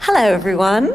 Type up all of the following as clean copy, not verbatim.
Hello, everyone.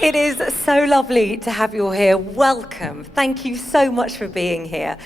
It is so lovely to have you all here. Welcome. Thank you so much for being here.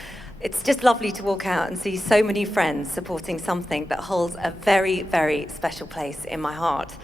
It's just lovely to walk out and see so many friends supporting something that holds a very, very special place in my heart.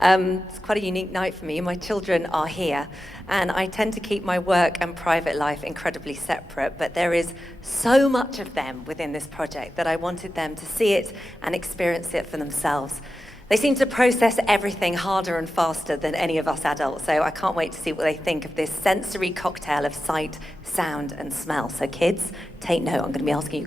It's quite a unique night for me. My children are here, and I tend to keep my work and private life incredibly separate, but there is so much of them within this project that I wanted them to see it and experience it for themselves. They seem to process everything harder and faster than any of us adults, so I can't wait to see what they think of this sensory cocktail of sight, sound, and smell. So kids, take note, I'm going to be asking you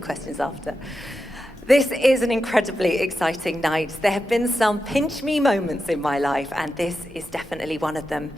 questions after. This is an incredibly exciting night. There have been some pinch me moments in my life, and this is definitely one of them.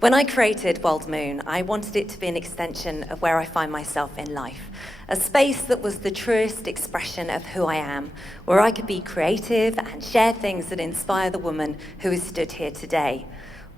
When I created WYLDE Moon, I wanted it to be an extension of where I find myself in life, a space that was the truest expression of who I am, where I could be creative and share things that inspire the woman who is stood here today.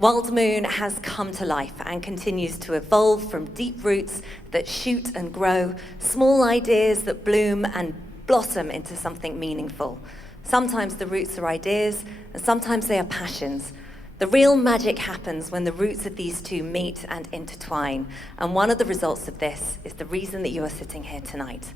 WYLDE Moon has come to life and continues to evolve from deep roots that shoot and grow, small ideas that bloom and blossom into something meaningful. Sometimes the roots are ideas, and sometimes they are passions. The real magic happens when the roots of these two meet and intertwine, and one of the results of this is the reason that you are sitting here tonight.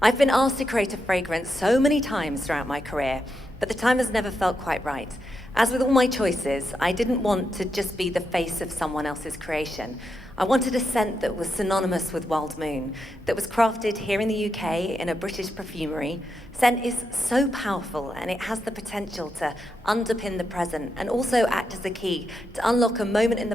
I've been asked to create a fragrance so many times throughout my career, but the time has never felt quite right. As with all my choices, I didn't want to just be the face of someone else's creation. I wanted a scent that was synonymous with WYLDE Moon, that was crafted here in the UK in a British perfumery. Scent is so powerful, and it has the potential to underpin the present and also act as a key to unlock a moment in the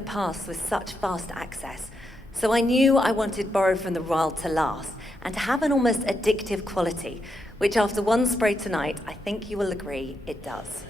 past with such fast access. So I knew I wanted Borrow from the Wild to last and to have an almost addictive quality, which after one spray tonight, I think you will agree it does.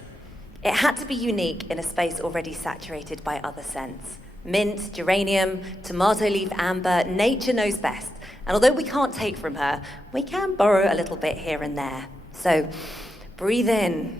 It had to be unique in a space already saturated by other scents. Mint, geranium, tomato leaf amber, nature knows best. And although we can't take from her, we can borrow a little bit here and there. So breathe in.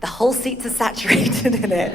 The whole seats are saturated in it.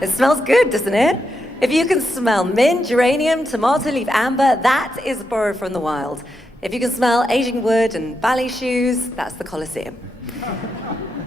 It smells good, doesn't it? If you can smell mint, geranium, tomato leaf amber, that is Borrow from the Wild. If you can smell aging wood and ballet shoes, that's the Colosseum.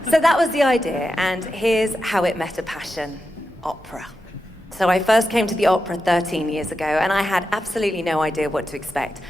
So that was the idea, and here's how it met a passion: opera. So I first came to the opera 13 years ago, and I had absolutely no idea what to expect.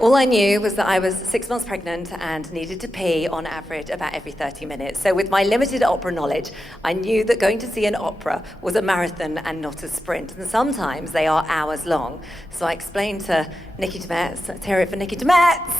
All I knew was that I was 6 months pregnant and needed to pee on average about every 30 minutes. So with my limited opera knowledge, I knew that going to see an opera was a marathon and not a sprint. And sometimes they are hours long. So I explained to Nikki Demetz, let's hear it for Nikki Demetz.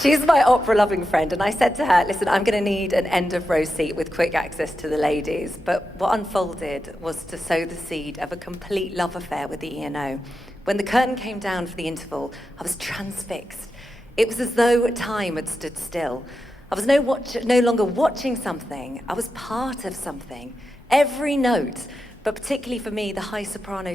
She's my opera-loving friend, and I said to her, listen, I'm going to need an end-of-row seat with quick access to the ladies. But what unfolded was to sow the seed of a complete love affair with the ENO. When the curtain came down for the interval, I was transfixed. It was as though time had stood still. I was no longer watching something. I was part of something. Every note, but particularly for me, the high soprano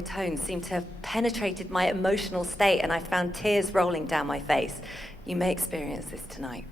tone seemed to have penetrated my emotional state, and I found tears rolling down my face. You may experience this tonight.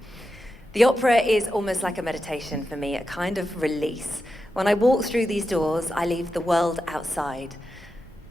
The opera is almost like a meditation for me, a kind of release. When I walk through these doors, I leave the world outside.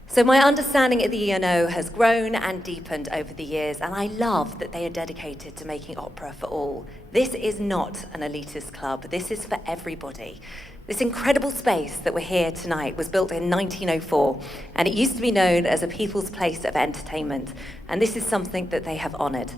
So my understanding of the ENO has grown and deepened over the years, and I love that they are dedicated to making opera for all. This is not an elitist club. This is for everybody. This incredible space that we're here tonight was built in 1904, and it used to be known as a people's place of entertainment, and this is something that they have honoured.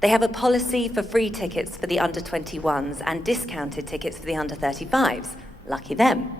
They have a policy for free tickets for the under 21s and discounted tickets for the under 35s. Lucky them.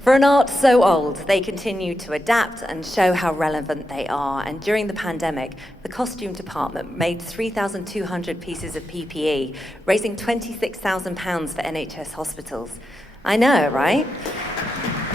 For an art so old, they continue to adapt and show how relevant they are. And during the pandemic, the costume department made 3,200 pieces of PPE, raising £26,000 for NHS hospitals. I know, right?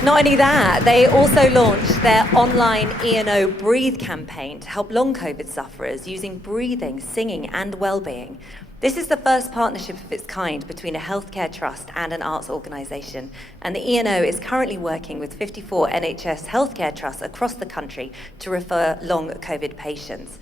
Not only that, they also launched their online ENO Breathe campaign to help long COVID sufferers using breathing, singing, and well-being. This is the first partnership of its kind between a healthcare trust and an arts organisation, and the ENO is currently working with 54 NHS healthcare trusts across the country to refer long COVID patients.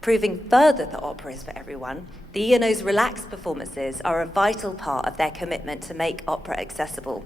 Proving further that opera is for everyone, the ENO's relaxed performances are a vital part of their commitment to make opera accessible.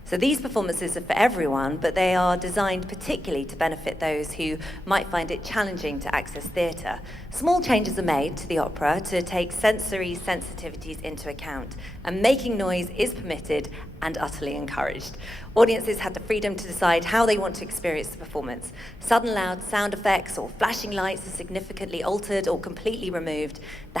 So these performances are for everyone, but they are designed particularly to benefit those who might find it challenging to access theatre. Small changes are made to the opera to take sensory sensitivities into account, and making noise is permitted and utterly encouraged. Audiences had the freedom to decide how they want to experience the performance. Sudden loud sound effects or flashing lights are significantly altered or completely removed. The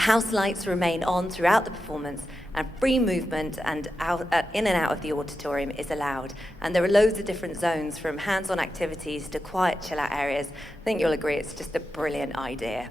house lights remain on throughout the performance, and free movement and in and out of the auditorium is allowed. And there are loads of different zones, from hands-on activities to quiet chill-out areas. I think you'll agree it's just a brilliant idea.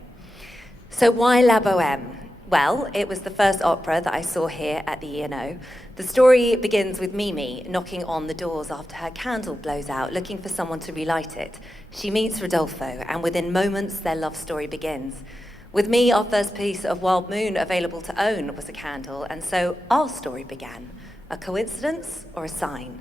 So why La Bohème? Well, it was the first opera that I saw here at the ENO. The story begins with Mimi knocking on the doors after her candle blows out, looking for someone to relight it. She meets Rodolfo, and within moments, their love story begins. With me, our first piece of WYLDE Moon available to own was a candle, and so our story began. A coincidence or a sign?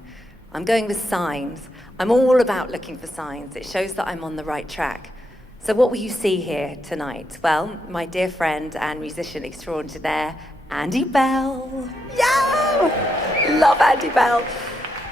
I'm going with signs. I'm all about looking for signs. It shows that I'm on the right track. So what will you see here tonight? Well, my dear friend and musician extraordinaire, Andy Bell. Yeah! Love Andy Bell.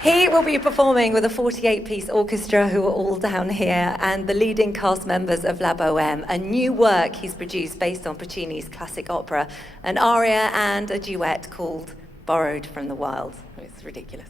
He will be performing with a 48-piece orchestra who are all down here, and the leading cast members of La Bohème, a new work he's produced based on Puccini's classic opera, an aria and a duet called Borrowed from the Wild. It's ridiculous.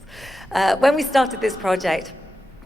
When we started this project,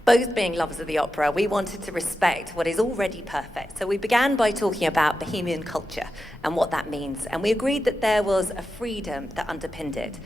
both being lovers of the opera, we wanted to respect what is already perfect. So we began by talking about Bohemian culture and what that means, and we agreed that there was a freedom that underpinned it.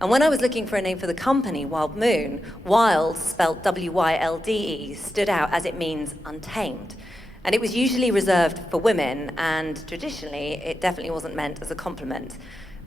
And when I was looking for a name for the company, WYLDE Moon, WYLDE, spelt W-Y-L-D-E, stood out as it means untamed. And it was usually reserved for women, and traditionally, it definitely wasn't meant as a compliment.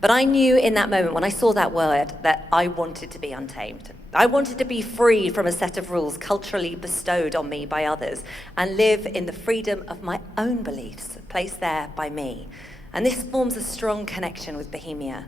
But I knew in that moment, when I saw that word, that I wanted to be untamed. I wanted to be free from a set of rules culturally bestowed on me by others, and live in the freedom of my own beliefs, placed there by me. And this forms a strong connection with Bohemia.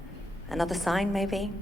Another sign, maybe?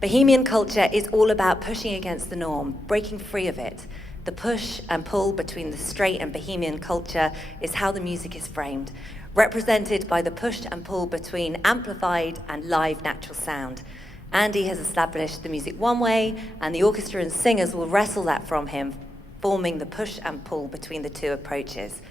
Bohemian culture is all about pushing against the norm, breaking free of it. The push and pull between the straight and Bohemian culture is how the music is framed, represented by the push and pull between amplified and live natural sound. Andy has established the music one way, and the orchestra and singers will wrestle that from him, forming the push and pull between the two approaches.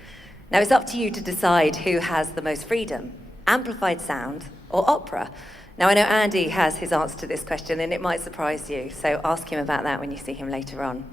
Now it's up to you to decide who has the most freedom, amplified sound or opera. Now I know Andy has his answer to this question, and it might surprise you, so ask him about that when you see him later on.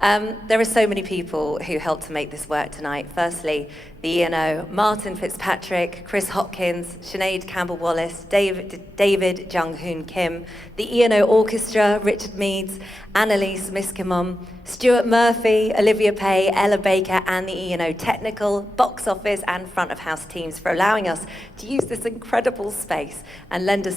There are so many people who helped to make this work tonight. Firstly, the ENO, Martin Fitzpatrick, Chris Hopkins, Sinéad Campbell-Wallace, David Junghoon Kim, the ENO Orchestra, Richard Meads, Annalise Miskimum, Stuart Murphy, Olivia Pay, Ella Baker, and the ENO technical, box office, and front of house teams for allowing us to use this incredible space and lend us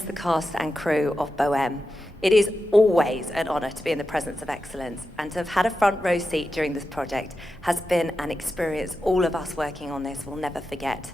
the cast and crew of Bohème. It is always an honour to be in the presence of excellence, and to have had a front row seat during this project has been an experience all of us working on this will never forget.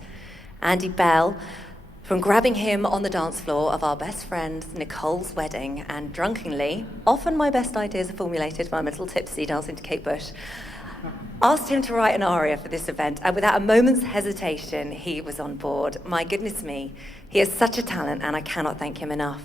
Andy Bell, from grabbing him on the dance floor of our best friend Nicole's wedding, and drunkenly, often my best ideas are formulated when I'm a little tipsy dancing to Kate Bush, asked him to write an aria for this event, and without a moment's hesitation, he was on board. My goodness me, he has such a talent, and I cannot thank him enough.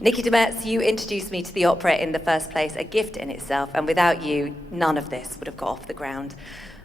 Nikki Demetz, you introduced me to the opera in the first place, a gift in itself, and without you, none of this would have got off the ground.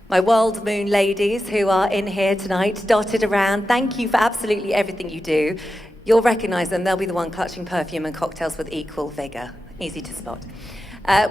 My WYLDE Moon ladies who are in here tonight, dotted around, thank you for absolutely everything you do. You'll recognise them, they'll be the one clutching perfume and cocktails with equal vigour. Easy to spot.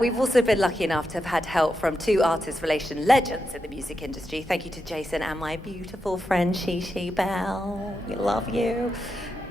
We've also been lucky enough to have had help from two artist relation legends in the music industry. Thank you to Jason and my beautiful friend Shishi Bell. We love you.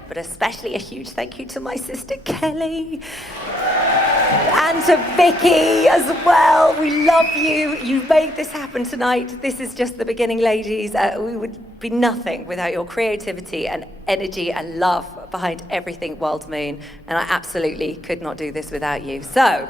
But especially a huge thank you to my sister Kelly and to Vicky as well. We love you. You made this happen tonight. This is just the beginning, ladies. We would be nothing without your creativity and energy and love behind everything WYLDE Moon. And I absolutely could not do this without you. So,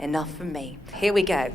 enough from me. Here we go.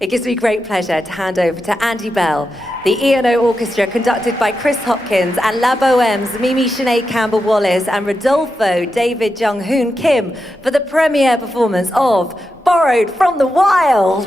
It gives me great pleasure to hand over to Andy Bell, the ENO Orchestra conducted by Chris Hopkins, and La Bohème's Mimi Sinead Campbell-Wallace and Rodolfo David Junghoon Kim for the premiere performance of Borrowed from the Wild.